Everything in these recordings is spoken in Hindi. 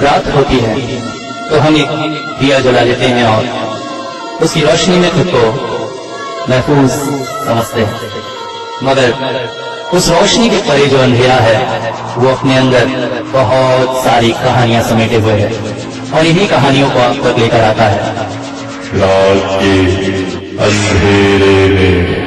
जब रात होती है तो हम एक दिया जला लेते हैं और उसकी रोशनी में खुद को महफूज समझते हैं, मगर उस रोशनी के परे जो अंधेरा है वो अपने अंदर बहुत सारी कहानियां समेटे हुए है और इन्हीं कहानियों को आप तक लेकर आता है रात के अंधेरे में।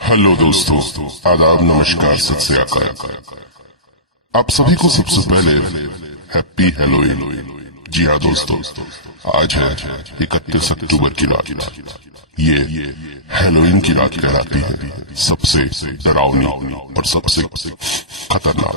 हेलो दोस्तों, आदाब, नमस्कार, सत श्री अकाल। आप सभी को सबसे पहले हैप्पी हेलोइन। जी हाँ दोस्तों, आज है 31 अक्टूबर की रात। ये हेलोइन की रात कहलाती है, सबसे डरावनी और सबसे खतरनाक।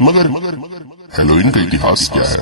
मगर हेलोइन का इतिहास क्या है?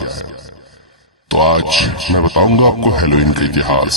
तो आज मैं बताऊंगा आपको हेलोइन का इतिहास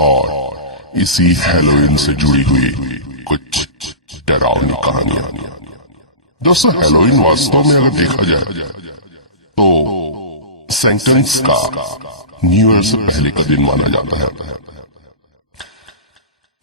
और इसी हेलोइन से जुड़ी हुई कुछ डरावनी कहानियां। दोस्तों, हेलोइन वास्तव में अगर देखा जाए तो सेंटेंस का न्यू ईयर से पहले का दिन माना जाता है।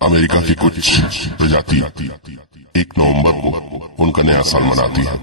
अमेरिका की कुछ प्रजाति 1 नवंबर को उनका नया साल मनाती है,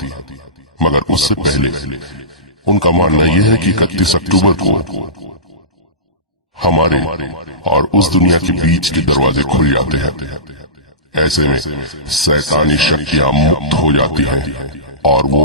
मगर उससे पहले उनका मानना यह है कि 31 अक्टूबर को हमारे और उस दुनिया के बीच के दरवाजे खुल जाते हैं। ऐसे में शैतानी शक्तियां मुक्त हो जाती हैं और वो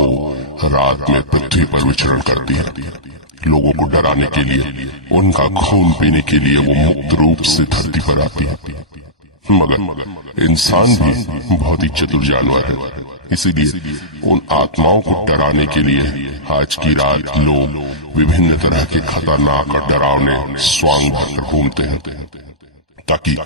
रात में पृथ्वी पर विचरण करती है। लोगों को डराने के लिए, उनका खून पीने के लिए वो मुक्त रूप से धरती पर आती है। मगर इंसान भी बहुत ही चतुर जानवर है, इसीलिए उन आत्माओं को डराने के लिए आज की रात लोग विभिन्न तरह के खतरनाक और डरावने स्वांग भरकर घूमते हैं, ताकि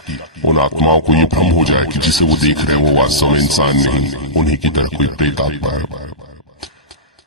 उन आत्माओं को ये भ्रम हो जाए कि जिसे वो देख रहे हैं वो वास्तव में इंसान नहीं, उन्हीं की तरह कोई प्रेत आत्मा है।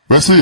वैसे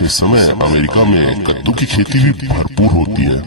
इस समय अमेरिका में कद्दू की खेती भी भरपूर होती है,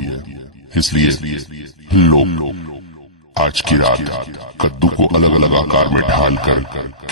इसलिए लोग आज की रात कद्दू को अलग अलग आकार में ढालकर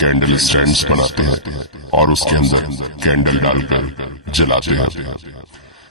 कैंडल स्टैंड्स बनाते हैं और उसके अंदर कैंडल डालकर जलाते हैं।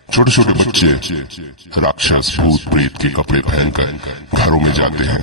छोटे छोटे बच्चे राक्षस, भूत, प्रेत के कपड़े पहनकर घरों में जाते हैं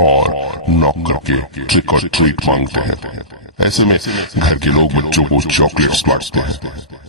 और नॉक करके ट्रिक और ट्रीट मांगते हैं। ऐसे में घर के लोग बच्चों को चॉकलेट्स बांटते हैं।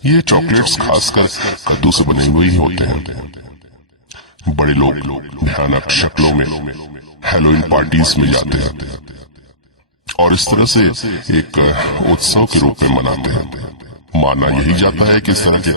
ये चॉकलेट्स खासकर कद्दू से बने हुए ही होते हैं। बड़े लोग भयानक शक्लों में हेलोइन पार्टीज में जाते हैं और इस तरह से एक उत्सव के रूप में मनाते हैं। माना यही जाता है कि इस तरह के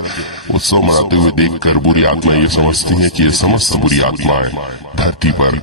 उत्सव मनाते हुए देखकर बुरी आत्माएं ये समझती हैं कि ये समस्त बुरी आत्माएं धरती पर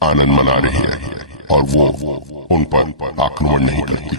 आनंद मना रही है और वो उन पर आक्रमण नहीं करती।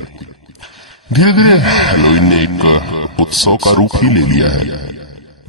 धीरे धीरे हेलोइन ने एक उत्सव का रूप ही ले लिया है,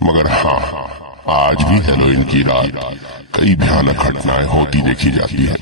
मगर हाँ, आज भी हेलोइन की रात कई भयानक घटनाएं होती देखी जाती है।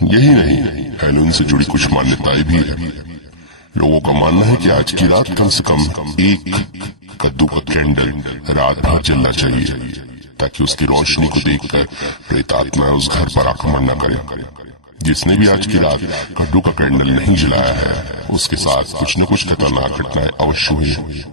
यही नहीं, हेलोइन से जुड़ी कुछ मान्यताएं भी है। लोगों का मानना है कि आज की रात कम से कम एक कद्दू का कैंडल रात भर जलना चाहिए, ताकि उसकी रोशनी को देखकर प्रेत आत्माएं उस घर पर आक्रमण न करें। जिसने भी आज की रात कद्दू का कैंडल नहीं जलाया है, उसके साथ कुछ न कुछ खतरनाक घटनाएं अवश्य हुई।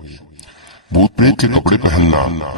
भूत प्रेत के कपड़े पहनना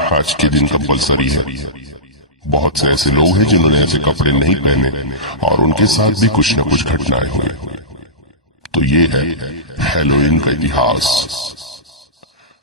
आज के दिन कंपलसरी है। बहुत से ऐसे लोग हैं जिन्होंने ऐसे कपड़े नहीं पहने और उनके साथ भी कुछ न कुछ घटनाएं हुई। तो ये है हेलोइन का इतिहास।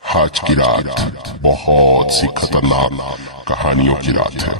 आज की रात बहुत सी खतरनाक कहानियों की रात है,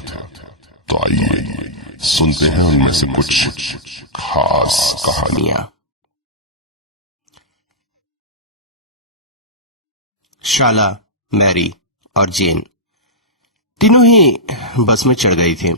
तो आइए सुनते हैं उनमें से कुछ खास कहानियां। शाला, मैरी और जेन तीनों ही बस में चढ़ गई थी।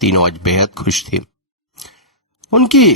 तीनों आज बेहद खुश थी। उनकी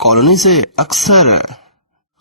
कॉलोनी से अक्सर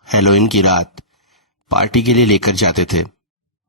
हेलोइन की रात पार्टी के लिए लेकर जाते थे।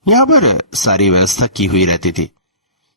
यहाँ पर सारी व्यवस्था की हुई रहती थी।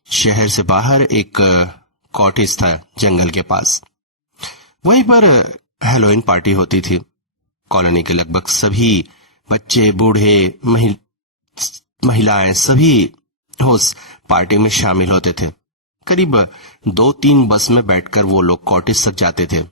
शहर से बाहर एक कॉटेज था जंगल के पास, वहीं पर हेलोइन पार्टी होती थी। कॉलोनी के लगभग सभी बच्चे, बूढ़े, महिलाएं सभी उस पार्टी में शामिल होते थे। करीब 2-3 बस में बैठकर वो लोग कॉटेज तक जाते थे।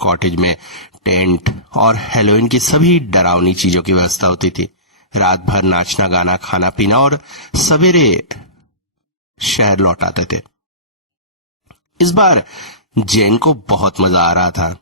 कॉटेज में टेंट और हेलोइन की सभी डरावनी चीजों की व्यवस्था होती थी। रात भर नाचना, गाना, खाना पीना और सवेरे शहर लौट आते थे। इस बार जेन को बहुत मजा आ रहा था,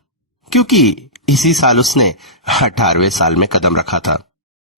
क्योंकि इसी साल उसने 18वें साल में कदम रखा था।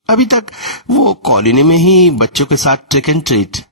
अभी तक वो कॉलोनी में ही बच्चों के साथ ट्रिक एंड ट्रीट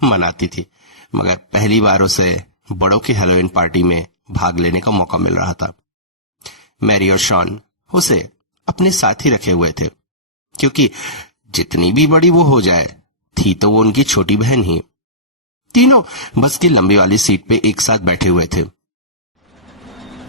मनाती थी, मगर पहली बार उसे बड़ों की हैलोवीन पार्टी में भाग लेने का मौका मिल रहा था। मैरी और शॉन उसे अपने साथ ही रखे हुए थे, क्योंकि जितनी भी बड़ी वो हो जाए, थी तो वो उनकी छोटी बहन ही। तीनों बस की लंबी वाली सीट पे एक साथ बैठे हुए थे।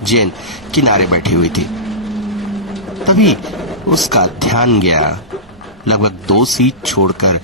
जेन किनारे बैठी हुई थी। तभी उसका ध्यान गया लगभग 2 सीट छोड़कर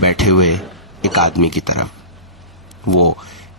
बैठे हुए एक आदमी की तरफ। वो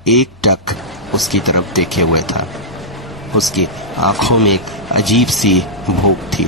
एक टक उसकी तरफ देखे हुए था। उसकी आंखों में एक अजीब सी भूख थी।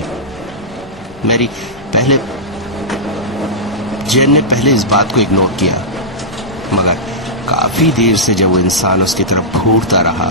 जेन ने पहले इस बात को इग्नोर किया, मगर काफी देर से जब वो इंसान उसकी तरफ घूरता रहा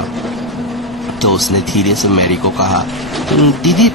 तो उसने धीरे से मैरी को कहा, दीदी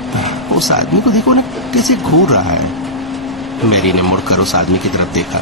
उस आदमी को देखो ना कैसे घूर रहा है। मैरी ने मुड़कर उस आदमी की तरफ देखा।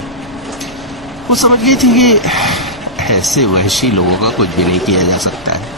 वो समझ गई थी कि ऐसे वहशी लोगों का कुछ भी नहीं किया जा सकता है।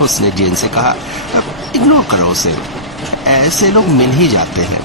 उसने जेन से कहा, इग्नोर करो उसे, ऐसे लोग मिल ही जाते हैं।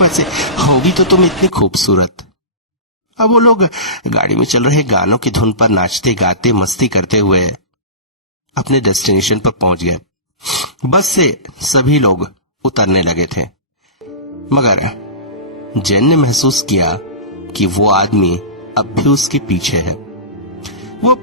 वैसे होगी तो तुम इतनी खूबसूरत। अब वो लोग गाड़ी में चल रहे गानों की धुन पर नाचते गाते मस्ती करते हुए अपने डेस्टिनेशन पर पहुंच गए। बस से सभी लोग उतरने लगे थे, मगर जेन ने महसूस किया कि वो आदमी अब भी उसके पीछे है। वो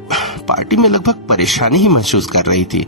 पार्टी में लगभग परेशानी ही महसूस कर रही थी,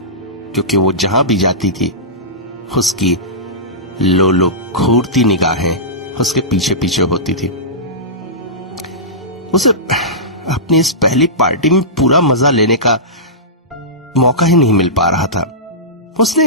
क्योंकि वो जहां भी जाती थी उसकी लो घूरती निगाहें उसके पीछे पीछे होती थी। उसे अपनी इस पहली पार्टी में पूरा मजा लेने का मौका ही नहीं मिल पा रहा था। उसने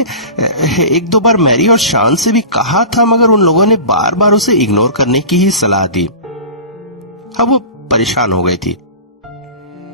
1-2 बार मैरी और शान से भी कहा था, मगर उन लोगों ने बार बार उसे इग्नोर करने की ही सलाह दी। अब वो परेशान हो गई थी,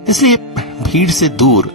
इसलिए भीड़ से दूर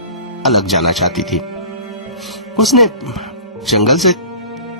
अलग जाना चाहती थी। उसने जंगल से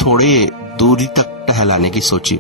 थोड़े दूरी तक टहलाने की सोची।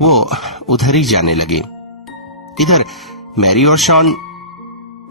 वो उधर ही जाने लगी। इधर मैरी और शॉन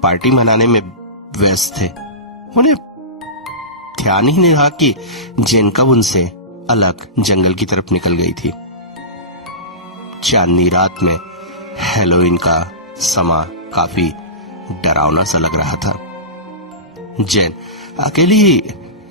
पार्टी मनाने में व्यस्त थे। उन्हें ध्यान ही नहीं रहा कि जेन कब उनसे अलग जंगल की तरफ निकल गई थी। चांदनी रात में हैलोवीन का समा काफी डरावना सा लग रहा था। जेन अकेली ही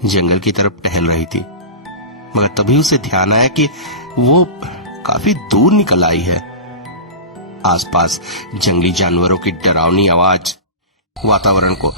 जंगल की तरफ टहल रही थी, मगर तभी उसे ध्यान आया कि वो काफी दूर निकल आई है। आसपास जंगली जानवरों की डरावनी आवाज वातावरण को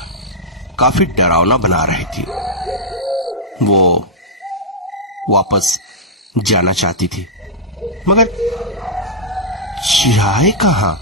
काफी डरावना बना रही थी। वो वापस जाना चाहती थी, मगर जाए कहां?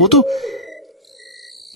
वो तो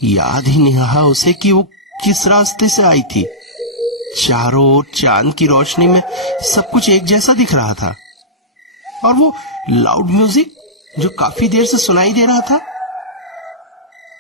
याद ही नहीं रहा उसे कि वो किस रास्ते से आई थी। चारों ओर चांद की रोशनी में सब कुछ एक जैसा दिख रहा था, और वो लाउड म्यूजिक जो काफी देर से सुनाई दे रहा था।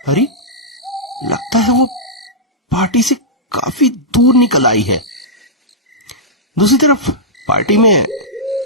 अरे लगता है वो पार्टी से काफी दूर निकल आई है। दूसरी तरफ पार्टी में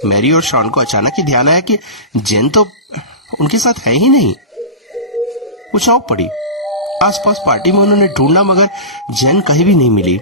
मैरी और शॉन को अचानक ही ध्यान आया कि जेन तो उनके साथ है ही नहीं। वो चौंक पड़ी। आसपास पार्टी में उन्होंने ढूंढा, मगर जेन कहीं भी नहीं मिली।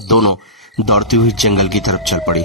दोनों दौड़ती हुई जंगल की तरफ चल पड़ी।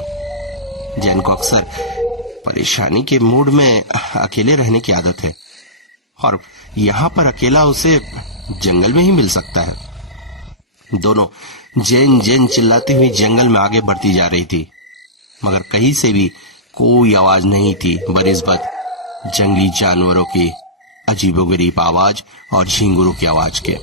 जेन को अक्सर परेशानी के मूड में अकेले रहने की आदत है, और यहां पर अकेला उसे जंगल में ही मिल सकता है। दोनों जेन जेन चिल्लाती हुई जंगल में आगे बढ़ती जा रही थी, मगर कहीं से भी कोई आवाज नहीं थी बनिस्बत जंगली जानवरों की अजीबोगरीब आवाज और झिंगुरों की आवाज के।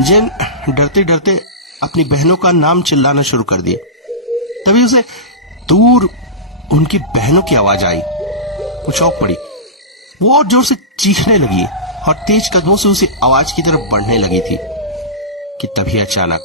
जेन डरते डरते अपनी बहनों का नाम चिल्लाना शुरू कर दिया। तभी उसे दूर उनकी बहनों की आवाज आई। वो चौंक पड़ी। वो और जोर से चीखने लगी और तेज कदमों से उसी आवाज की तरफ बढ़ने लगी थी कि तभी अचानक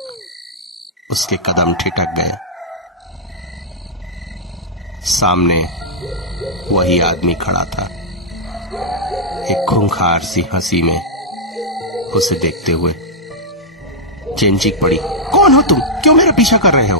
उसके कदम ठिठक गए। सामने वही आदमी खड़ा था, एक खूंखार सी हंसी में उसे देखते हुए। जेन चीख पड़ी, कौन हो तुम? क्यों मेरा पीछा कर रहे हो?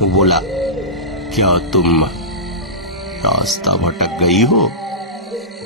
वो बोला, क्या तुम रास्ता भटक गई हो?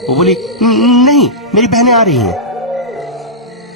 वो बोली, नहीं, मेरी बहनें आ रही हैं।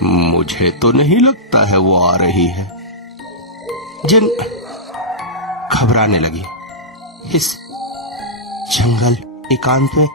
मुझे तो नहीं लगता है वो आ रही है। जेन घबराने लगी। इस जंगल एकांत में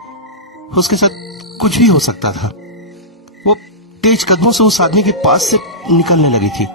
उसके साथ कुछ भी हो सकता था। वो तेज कदमों से उस आदमी के पास से निकलने लगी थी,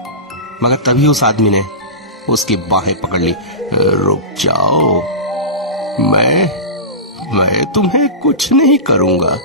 मगर तभी उस आदमी ने उसकी बाहें पकड़ ली। रुक जाओ, मैं तुम्हें कुछ नहीं करूंगा।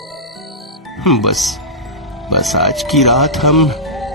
बस आज की रात हम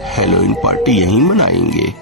हैलोवीन पार्टी यहीं मनाएंगे।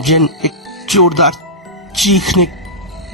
जेन एक जोरदार चीखने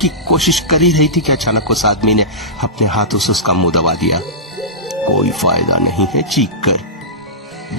की कोशिश कर ही रही थी कि अचानक उस आदमी ने अपने हाथों से उसका मुंह दबा दिया। कोई फायदा नहीं है चीख कर,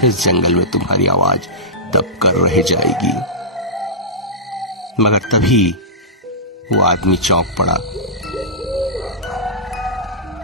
इस जंगल में तुम्हारी आवाज दब कर रह जाएगी। मगर तभी वो आदमी चौंक पड़ा।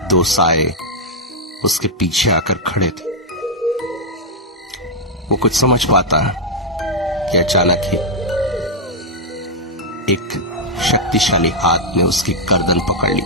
दो साए उसके पीछे आकर खड़े थे। वो कुछ समझ पाता कि अचानक ही एक शक्तिशाली हाथ ने उसकी गर्दन पकड़ ली।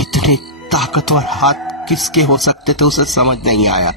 इतने ताकतवर हाथ किसके हो सकते थे उसे समझ नहीं आया,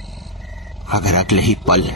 मगर अगले ही पल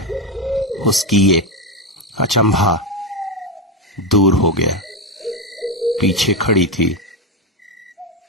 उसकी ये अचंभा दूर हो गया। पीछे खड़ी थी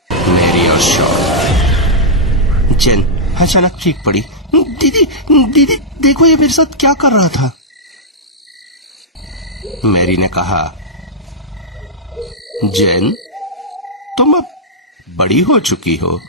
मैरी और शॉन। जेन अचानक चीख पड़ी, दीदी देखो ये मेरे साथ क्या कर रहा था। मैरी ने कहा, जेन तुम अब बड़ी हो चुकी हो,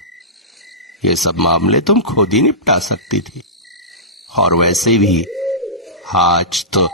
ये सब मामले तुम खुद ही निपटा सकती थी। और वैसे भी आज तो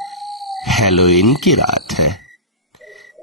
हैलोवीन की रात है,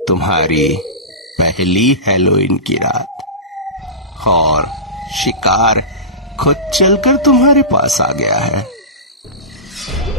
तुम्हारी पहली हैलोवीन की रात, और शिकार खुद चलकर तुम्हारे पास आ गया है।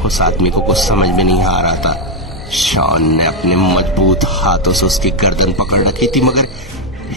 उस आदमी को कुछ समझ में नहीं आ रहा था। शॉन ने अपने मजबूत हाथों से उसकी गर्दन पकड़ रखी थी, मगर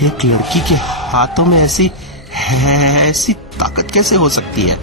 एक लड़की के हाथों में ऐसी ताकत कैसे हो सकती है।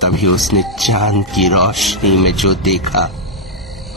तभी उसने चांद की रोशनी में जो देखा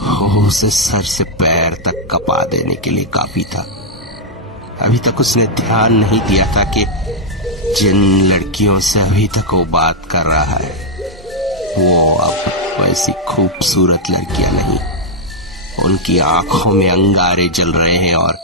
वो उसे सर से पैर तक कपा देने के लिए काफी था। अभी तक उसने ध्यान नहीं दिया था कि जिन लड़कियों से अभी तक वो बात कर रहा है वो अब वैसी खूबसूरत लड़कियां नहीं। उनकी आंखों में अंगारे जल रहे हैं और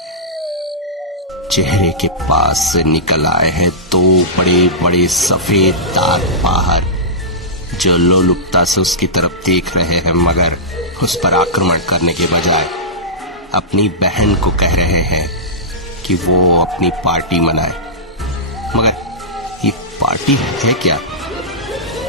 चेहरे के पास से निकल आए हैं दो बड़े बड़े सफेद दाग बाहर, जो लोलुपता से उसकी तरफ देख रहे हैं, मगर उस पर आक्रमण करने के बजाय अपनी बहन को कह रहे हैं कि वो अपनी पार्टी मनाए। मगर ये पार्टी है क्या?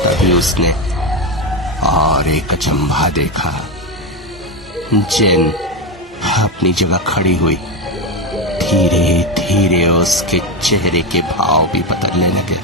तभी उसने और एक अचंभा देखा। जेन अपनी जगह खड़ी हुई। धीरे धीरे उसके चेहरे के भाव भी बदलने लगे।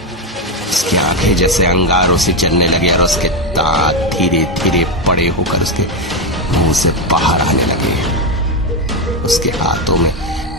उसकी आंखें जैसे अंगारों से जलने लगे और उसके दांत धीरे धीरे बड़े होकर उसके मुंह से बाहर आने लगे। उसके हाथों में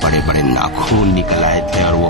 बड़े बड़े नाखून निकल आए थे और वो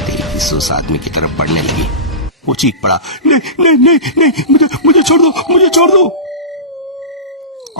तेजी से उस आदमी की तरफ बढ़ने लगी। वो चीख पड़ा, नहीं नहीं नहीं, मुझे छोड़ दो, मुझे छोड़ दो।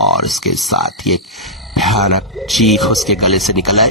और उसके साथ ही एक भयानक चीख उसके गले से निकल आई।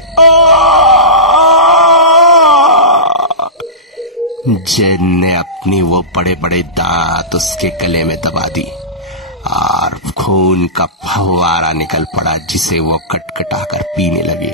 जेन ने अपनी वो बड़े बड़े दांत उसके गले में दबा दी और खून का फव्वारा निकल पड़ा, जिसे वो कटकटाकर पीने लगी।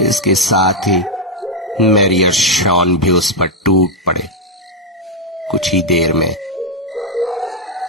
इसके साथ ही मैरी और शॉन भी उस पर टूट पड़े। कुछ ही देर में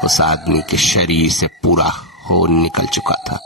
उस आदमी के शरीर से पूरा खून निकल चुका था।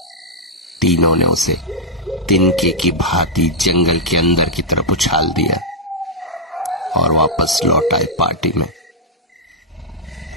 तीनों ने उसे तिनके की भांति जंगल के अंदर की तरफ उछाल दिया और वापस लौट आए पार्टी में।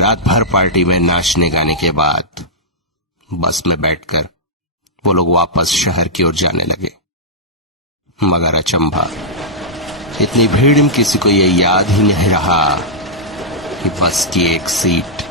रात भर पार्टी में नाचने गाने के बाद बस में बैठकर वो लोग वापस शहर की ओर जाने लगे। मगर अचंभा, इतनी भीड़ में किसी को ये याद ही नहीं रहा कि बस की एक सीट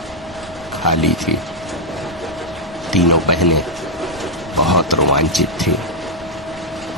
खाली थी। तीनों बहनें बहुत रोमांचित थी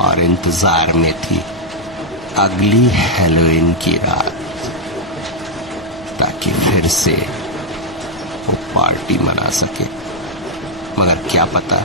और इंतजार में थी अगली हैलोवीन की रात, ताकि फिर से वो पार्टी मना सके। मगर क्या पता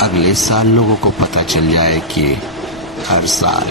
अगले साल लोगों को पता चल जाए कि हर साल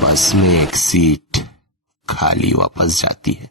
बस में एक सीट खाली वापस जाती है।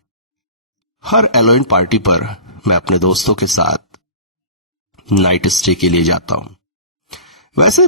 हर हैलोवीन पार्टी पर मैं अपने दोस्तों के साथ नाइट स्टे के लिए जाता हूं। वैसे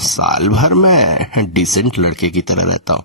साल भर मैं डिसेंट लड़के की तरह रहता हूं,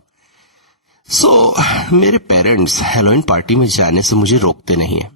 सो मेरे पेरेंट्स हैलोवीन पार्टी में जाने से मुझे रोकते नहीं है।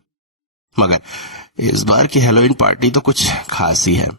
मगर इस बार की हैलोवीन पार्टी तो कुछ खास ही है,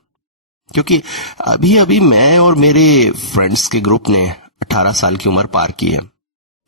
क्योंकि अभी अभी मैं और मेरे फ्रेंड्स के ग्रुप ने 18 साल की उम्र पार की है।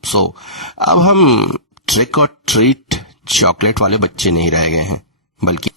सो अब हम ट्रिक और ट्रीट चॉकलेट वाले बच्चे नहीं रह गए हैं, बल्कि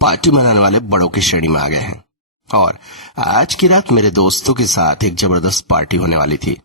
पार्टी मनाने वाले बड़ों की श्रेणी में आ गए हैं। और आज की रात मेरे दोस्तों के साथ एक जबरदस्त पार्टी होने वाली थी।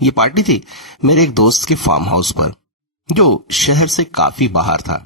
ये पार्टी थी मेरे एक दोस्त के फार्म हाउस पर, जो शहर से काफी बाहर था।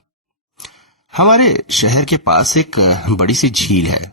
हमारे शहर के पास एक बड़ी सी झील है।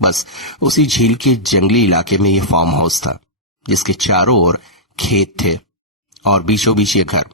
बस उसी झील के जंगली इलाके में ये फार्म हाउस था, जिसके चारों ओर खेत थे और बीचों बीच ये घर।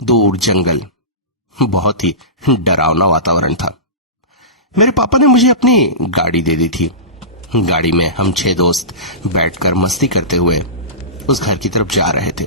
दूर जंगल, बहुत ही डरावना वातावरण था। मेरे पापा ने मुझे अपनी गाड़ी दे दी थी। गाड़ी में हम 6 दोस्त बैठकर मस्ती करते हुए उस घर की तरफ जा रहे थे।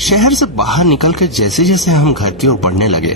शहर से बाहर निकलकर जैसे जैसे हम घर की ओर बढ़ने लगे,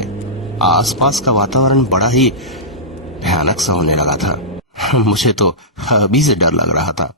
आसपास का वातावरण बड़ा ही भयानक सा होने लगा था। मुझे तो अभी से डर लग रहा था।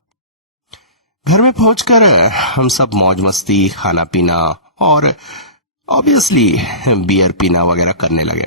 घर में पहुंचकर हम सब मौज मस्ती, खाना पीना और ऑब्वियसली बियर पीना वगैरह करने लगे।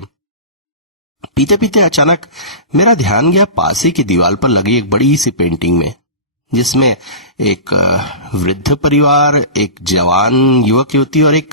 पीते पीते अचानक मेरा ध्यान गया पास ही की दीवार पर लगी एक बड़ी सी पेंटिंग में, जिसमें एक वृद्ध परिवार, एक जवान युवक युवती और एक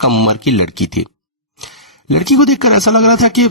कम उम्र की लड़की थी। लड़की को देखकर ऐसा लग रहा था कि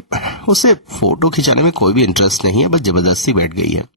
उसे फोटो खिंचाने में कोई भी इंटरेस्ट नहीं है, बस जबरदस्ती बैठ गई है।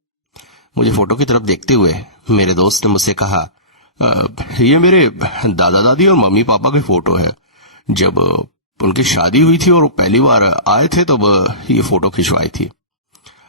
मुझे फोटो की तरफ देखते हुए मेरे दोस्त ने मुझसे कहा, ये मेरे दादा दादी और मम्मी पापा की फोटो है। जब उनकी शादी हुई थी और वो पहली बार आए थे तब ये फोटो खिंचवाई थी।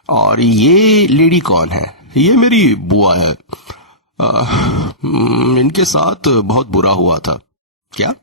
और ये लेडी कौन है? ये मेरी बुआ है। इनके साथ बहुत बुरा हुआ था। क्या?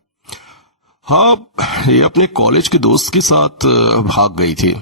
हाँ, ये अपने कॉलेज के दोस्त के साथ भाग गई थी।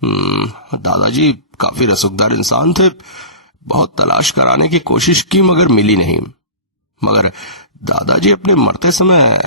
दादाजी काफी रसूखदार इंसान थे। बहुत तलाश कराने की कोशिश की मगर मिली नहीं। मगर दादाजी अपने मरते समय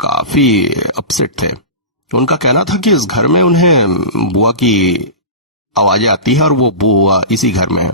काफी अपसेट थे। उनका कहना था कि इस घर में उन्हें बुआ की आवाजें आती है और वो बुआ इसी घर में है।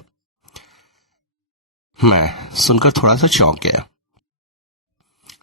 मैं सुनकर थोड़ा सा चौंक गया।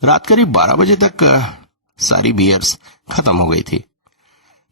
रात करीब 12 बजे तक सारी बियर्स खत्म हो गई थी।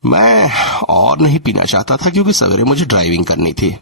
मैं और नहीं पीना चाहता था, क्योंकि सवेरे मुझे ड्राइविंग करनी थी।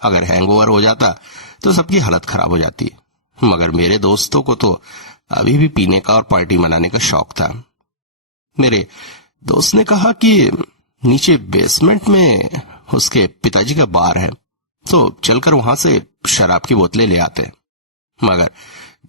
अगर हैंगओवर हो जाता तो सबकी हालत खराब हो जाती। मगर मेरे दोस्तों को तो अभी भी पीने का और पार्टी मनाने का शौक था। मेरे दोस्त ने कहा कि नीचे बेसमेंट में उसके पिताजी का बार है, तो चलकर वहां से शराब की बोतलें ले आते। मगर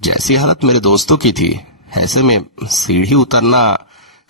जैसी हालत मेरे दोस्तों की थी, ऐसे में सीढ़ी उतरना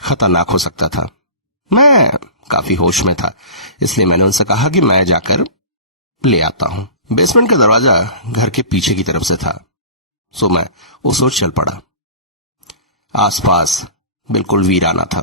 खतरनाक हो सकता था। मैं काफी होश में था, इसलिए मैंने उनसे कहा कि मैं जाकर ले आता हूं। बेसमेंट का दरवाजा घर के पीछे की तरफ से था, सो मैं उस ओर चल पड़ा। आसपास बिल्कुल वीराना था।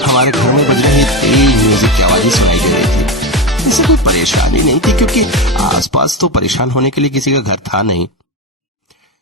हमारे घर में बज रही तेज म्यूजिक की आवाजें सुनाई दे रही थी। इससे कोई परेशानी नहीं थी, क्योंकि आसपास तो परेशान होने के लिए किसी का घर था नहीं।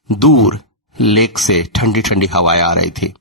दूर लेक से ठंडी ठंडी हवाएं आ रही थी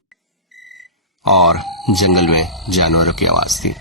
और जंगल में जानवरों की आवाज थी।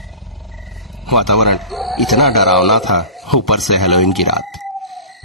वातावरण इतना डरावना था, ऊपर से हैलोवीन की रात।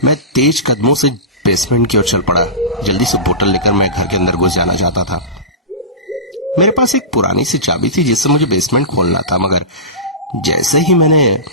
मैं तेज कदमों से बेसमेंट की ओर चल पड़ा। जल्दी से बोतल लेकर मैं घर के अंदर घुस जाना चाहता था। मेरे पास एक पुरानी सी चाबी थी जिससे मुझे बेसमेंट खोलना था, मगर जैसे ही मैंने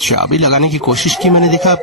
चाबी लगाने की कोशिश की, मैंने देखा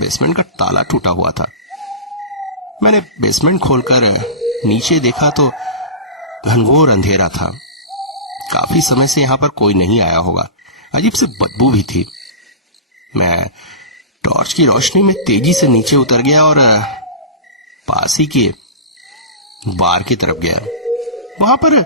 बेसमेंट का ताला टूटा हुआ था। मैंने बेसमेंट खोलकर नीचे देखा तो घनघोर अंधेरा था। काफी समय से यहां पर कोई नहीं आया होगा। अजीब सी बदबू भी थी। मैं टॉर्च की रोशनी में तेजी से नीचे उतर गया और पास ही के बार की तरफ गया। वहां पर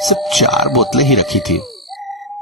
सिर्फ 4 बोतलें ही रखी थी।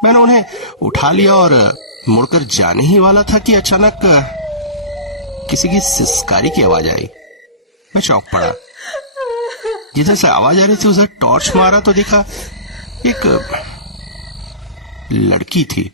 मैंने उन्हें उठा लिया और मुड़कर जाने ही वाला था कि अचानक किसी की सिसकारी की आवाज आई। मैं चौंक पड़ा। जिधर से आवाज आ रही थी उधर टॉर्च मारा तो देखा एक लड़की थी।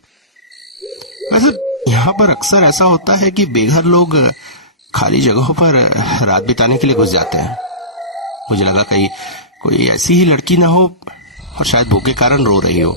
वैसे यहाँ पर अक्सर ऐसा होता है कि बेघर लोग खाली जगहों पर रात बिताने के लिए घुस जाते हैं। मुझे लगा कहीं कोई ऐसी ही लड़की ना हो और शायद भूख के कारण रो रही हो।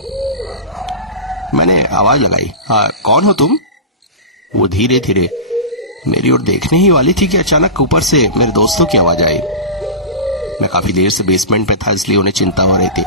मैंने आवाज लगाई, हाँ कौन हो तुम? वो धीरे धीरे मेरी ओर देखने ही वाली थी कि अचानक ऊपर से मेरे दोस्तों की आवाज आई। मैं काफी देर से बेसमेंट पे था, इसलिए उन्हें चिंता हो रही थी।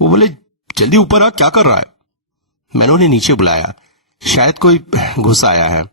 वो बोले, जल्दी ऊपर आ, क्या कर रहा है? मैंने उन्हें नीचे बुलाया, शायद कोई घुस आया है।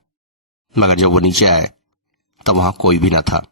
मगर जब वो नीचे आए तब वहां कोई भी न था।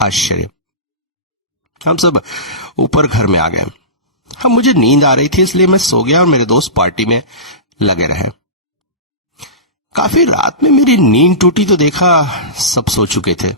आश्चर्य। हम सब ऊपर घर में आ गए। अब मुझे नींद आ रही थी, इसलिए मैं सो गया और मेरे दोस्त पार्टी में लगे रहे। काफी रात में मेरी नींद टूटी तो देखा सब सो चुके थे।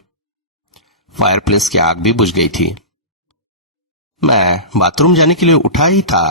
फायरप्लेस की आग भी बुझ गई थी। मैं बाथरूम जाने के लिए उठा ही था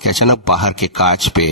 कि अचानक बाहर के कांच पे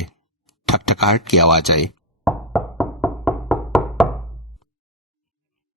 ठकठकाहट की आवाज आई।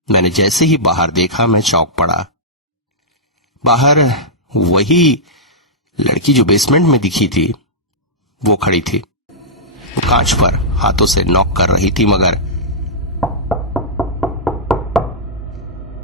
मैंने जैसे ही बाहर देखा मैं चौंक पड़ा। बाहर वही लड़की जो बेसमेंट में दिखी थी वो खड़ी थी। वो कांच पर हाथों से नॉक कर रही थी, मगर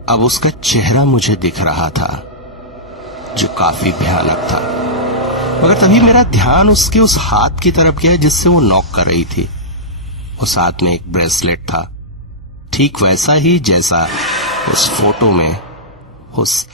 अब उसका चेहरा मुझे दिख रहा था जो काफी भयानक था। मगर तभी मेरा ध्यान उसके उस हाथ की तरफ गया जिससे वो नॉक कर रही थी। उस हाथ में एक ब्रेसलेट था, ठीक वैसा ही जैसा उस फोटो में उस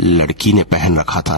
लड़की ने पहन रखा था।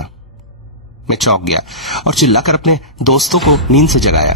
मैं चौंक गया और चिल्लाकर अपने दोस्तों को नींद से जगाया।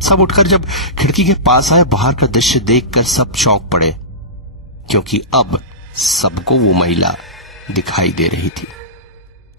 सब उठकर जब खिड़की के पास आए, बाहर का दृश्य देखकर सब चौंक पड़े, क्योंकि अब सबको वो महिला दिखाई दे रही थी।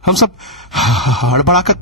हम सब हड़बड़ाकर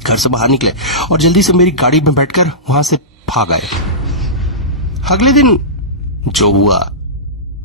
घर से बाहर निकले और जल्दी से मेरी गाड़ी में बैठकर वहां से भाग आए। अगले दिन जो हुआ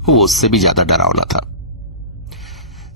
वो उससे भी ज्यादा डरावना था।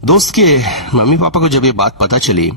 दोस्त के मम्मी पापा को जब ये बात पता चली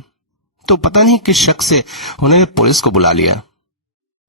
तो पता नहीं किस शक से उन्होंने पुलिस को बुला लिया।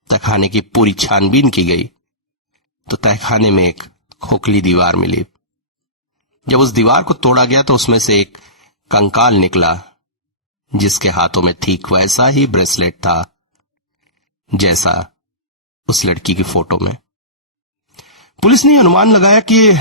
तहखाने की पूरी छानबीन की गई तो तहखाने में एक खोखली दीवार मिली। जब उस दीवार को तोड़ा गया तो उसमें से एक कंकाल निकला जिसके हाथों में ठीक वैसा ही ब्रेसलेट था जैसा उस लड़की की फोटो में। पुलिस ने अनुमान लगाया कि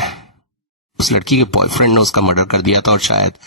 उस लड़की के बॉयफ्रेंड ने उसका मर्डर कर दिया था और शायद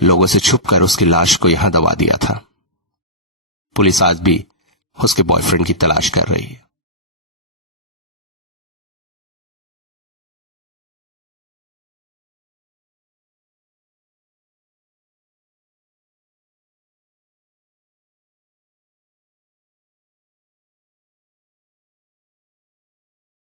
लोगों से छुपकर उसकी लाश को यहां दबा दिया था। पुलिस आज भी उसके बॉयफ्रेंड की तलाश कर रही है।